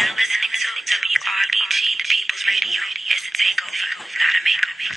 now listening to WRBG, the People's Radio. It's a takeover, not a makeover.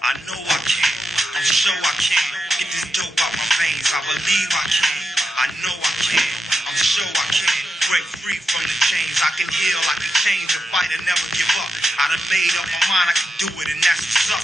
I know I can, I'm sure I can. Get this dope out my veins, I believe I can. I know I can, I'm sure I can. Break free from the chains, I can heal, I can change. A fight and never give up. I done made up my mind, I can do it, and that's what's up.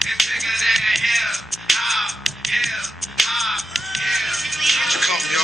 It's bigger than hell. Come, yo.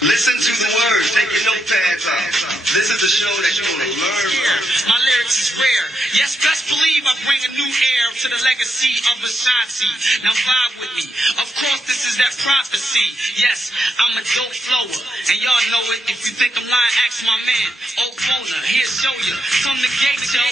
Listen to the words. Take your notepads out. This is the show that you're going to learn from. My lyrics is rare. Yes, best believe I bring a new air to the legacy of Ashanti. Now vibe with me. Of course, this is that prophecy. Yes, I'm a dope flower. And y'all know it. If you think I'm lying, ask my man, Oak Mona. He'll show you. From the gate, yo.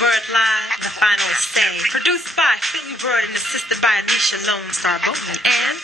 Word Live, the final say. Produced by Philly Word and assisted by Alicia Lone Star Bowman and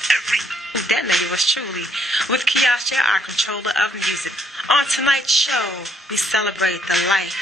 who that lady was truly with Kiasha, our controller of music. On tonight's show, we celebrate the life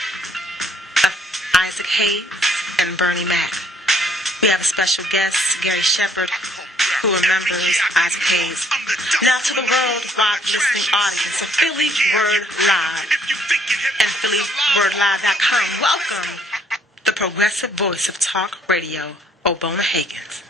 of Isaac Hayes and Bernie Mac. We have a special guest, Gary Shepard, who remembers Isaac Hayes. Now to the worldwide listening audience of Philly Word Live and PhillyWordLive.com. Welcome, the progressive voice of talk radio, Obona Higgins.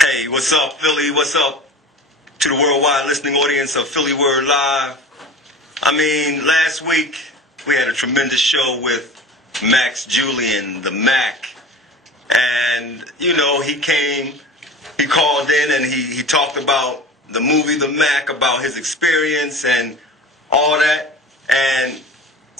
Hey, what's up, Philly? What's up to the worldwide listening audience of Philly Word Live? I mean, last week we had a tremendous show with Max Julian, the Mac. And, you know, he called in and he talked about the movie The Mac, about his experience and all that. And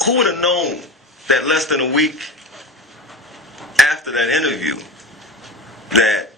who would have known that less than a week after that interview that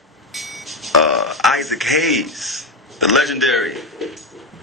Isaac Hayes, the legendary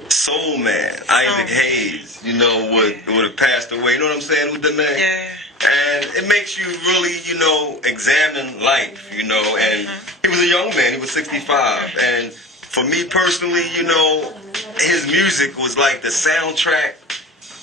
soul man, Isaac Hayes, you know, would have passed away. You know what I'm saying with the man? Yeah. And it makes you really, you know, examine life, you know. And he was a young man. He was 65. And for me personally, you know, his music was like the soundtrack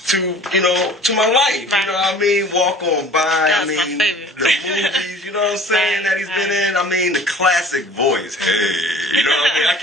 to, you know, to my life. You know what I mean? Walk On By. That was my favorite. The movies, you know what I'm saying, that he's been in. I mean, the classic voice. Hey, you know what I mean? I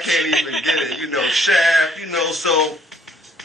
can't even get it. You know, Shaft, you know. So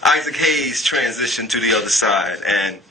Isaac Hayes transitioned to the other side. And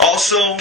also,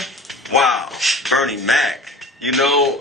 wow, Bernie Mac. You know,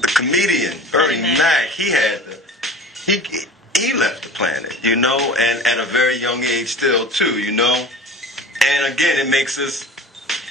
the comedian Bernie Mac. He left the planet, you know, and at a very young age still too, you know. And again, it makes us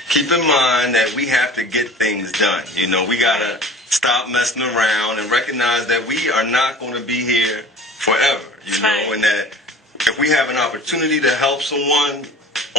keep in mind that we have to get things done. You know, we gotta stop messing around and recognize that we are not going to be here forever, you know, and that if we have an opportunity to help someone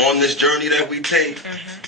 on this journey that we take,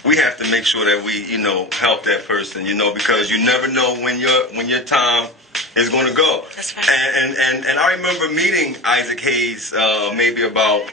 we have to make sure that we, you know, help that person, you know, because you never know when your time is going to go. That's right. And I remember meeting Isaac Hayes maybe about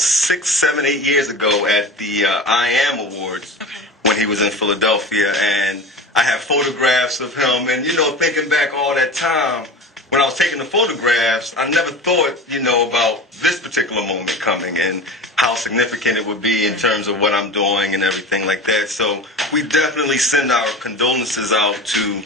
6, 7, 8 years ago at the I Am Awards when he was in Philadelphia, and I have photographs of him. And you know, thinking back all that time when I was taking the photographs, I never thought, you know, about this particular moment coming and how significant it would be in terms of what I'm doing and everything like that. So we definitely send our condolences out to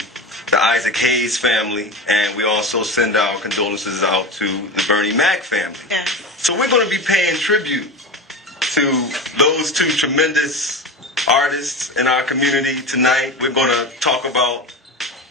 the Isaac Hayes family, and we also send our condolences out to the Bernie Mac family. Yeah. So we're going to be paying tribute to those two tremendous artists in our community tonight. We're going to talk about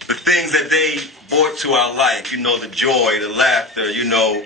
the things that they brought to our life, you know, the joy, the laughter, you know.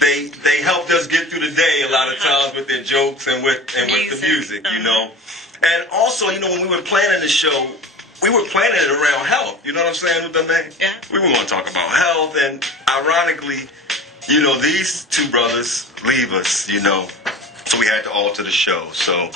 They helped us get through the day a lot of times with their jokes and with the music, you know. And also, you know, when we were planning the show, we were planning it around health. You know what I'm saying with the man? Yeah. We were going to talk about health, and ironically, you know, these two brothers leave us, you know, so we had to alter the show. So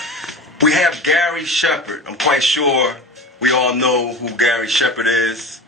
we have Gary Shepard. I'm quite sure we all know who Gary Shepard is.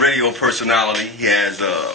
Radio personality. He has a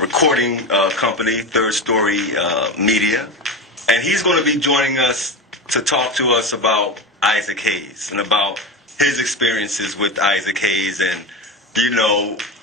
recording company, Third Story Media, and he's going to be joining us to talk to us about Isaac Hayes and about his experiences with Isaac Hayes, and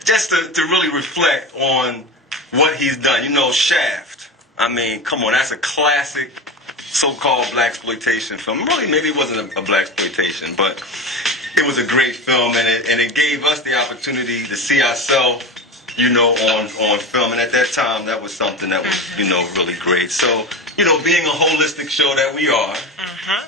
just to really reflect on what he's done. Shaft. I mean, come on, that's a classic so-called blaxploitation film. Really, maybe it wasn't a blaxploitation, but it was a great film, and it gave us the opportunity to see ourselves, on film. And at that time, that was something that was, really great. So, being a holistic show that we are,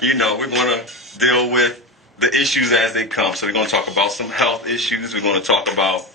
we're going to deal with the issues as they come. So we're going to talk about some health issues. We're going to talk about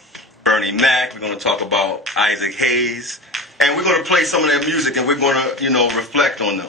Bernie Mac. We're going to talk about Isaac Hayes. And we're going to play some of their music, and we're going to, reflect on them.